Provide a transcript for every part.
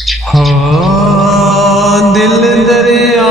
हाँ दिल दरिया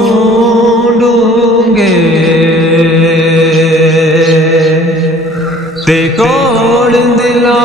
समंदरों डूंगे ते कौन दिला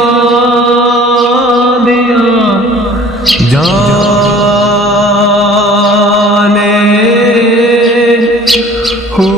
दिया जाने हो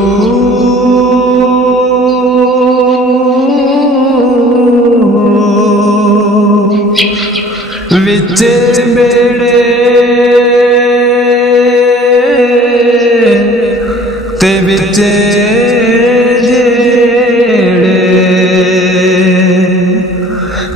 विच बेड़े ते विच जेड़े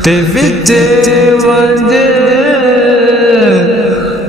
ते विच वंज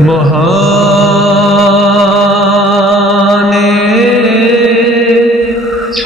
महाने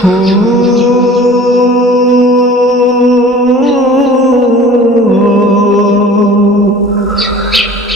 हो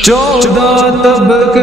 चौदह तबक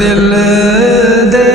दिल दे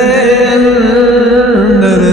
अंदर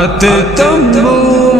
अत तंबू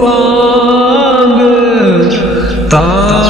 वांग ताने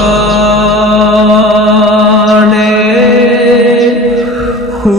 हो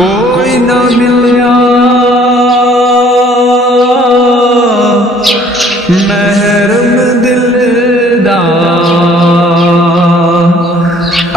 कोई न मिलिया महरम दिलदार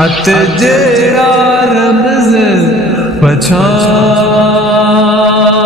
अत जेड़ा रमज़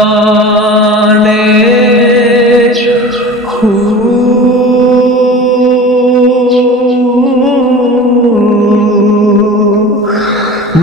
पछाने हो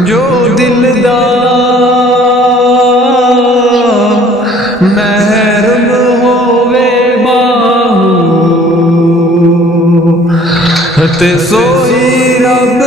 जो दिलदार महरम होवे बाहू ते सोई रब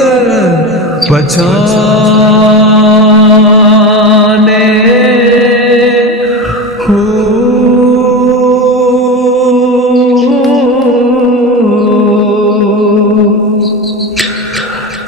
पछाने हो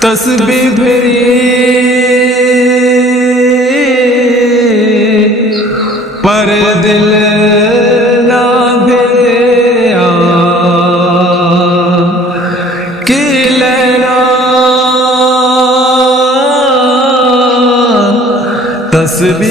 तस्बीह फेरी पर दिल ना भेया कि लेना तस्बीह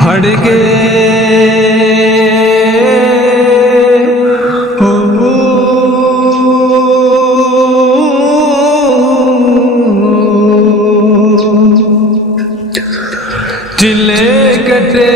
फड़ के चिले कटे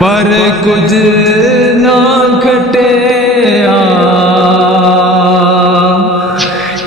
पर कुछ ना खटिया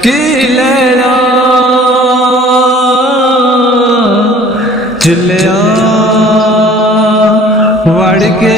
कि लेना चिलिया वड़ के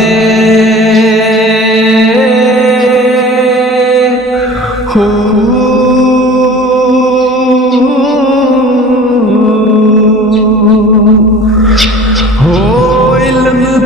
हो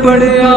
पढ़िया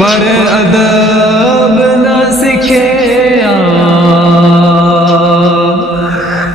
पर अदब न सिखिया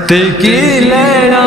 ते की लेना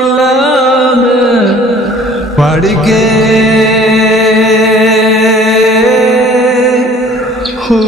इल्म पढ़ के हो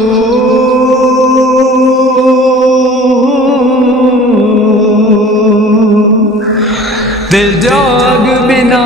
ते जाग बिना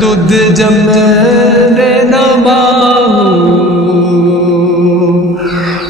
दूध जमने न बाहू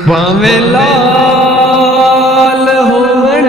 भावे लाल होवन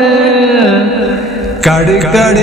कड़ कड़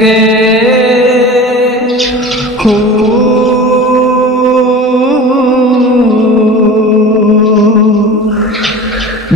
के हो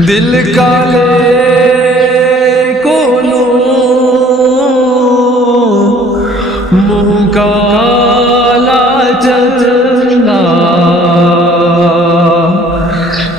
दिल काले कोलो मुँह काला चंदा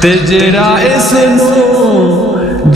ते जरा इसनू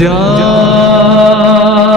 जाने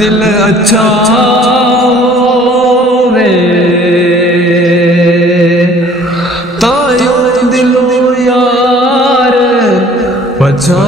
दिल अच्छा होवे तायो दिलो यार पहचाने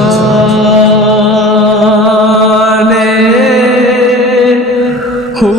हो।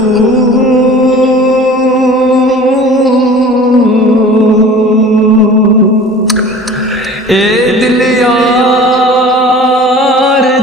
ए दिल यार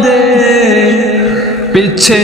दे पीछे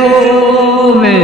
होवे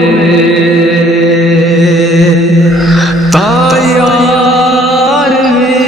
ता यार भी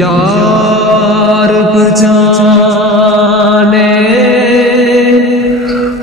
यार पहचाने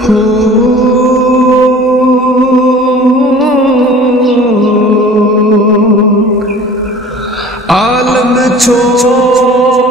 हो। आलम छोड़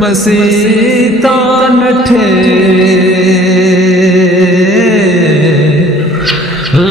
मसीता नठे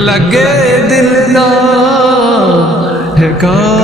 लगे दिल ना ठिकाने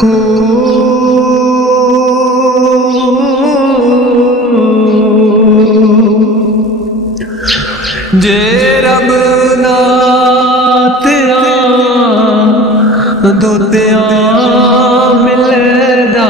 हो। जे रब ना दोतिया मिलदा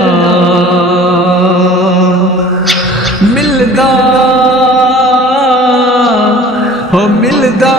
मिलदा हो मिलदा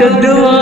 डडुआ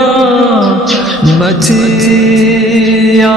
मछिया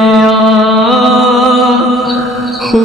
हो।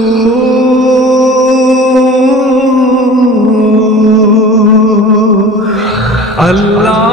अल्लाह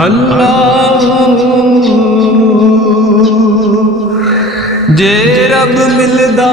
अल्लाह जे रब मिलदा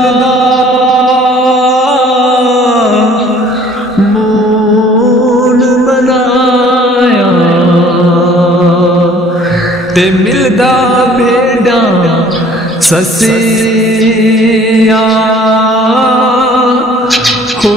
मून मनाया ते मिलदा भेड़ा ससिया हो।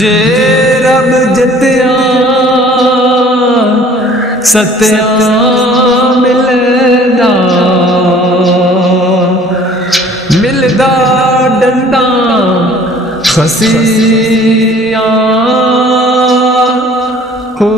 जे रब जतिया सत्या मिलदा मिलदा डंडा खसिया हो।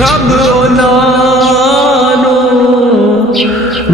रब नानू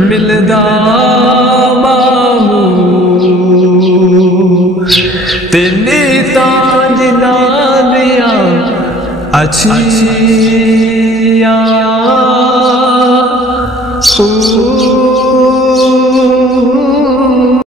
मिलदा तेने ताजना दिया अच्छिया।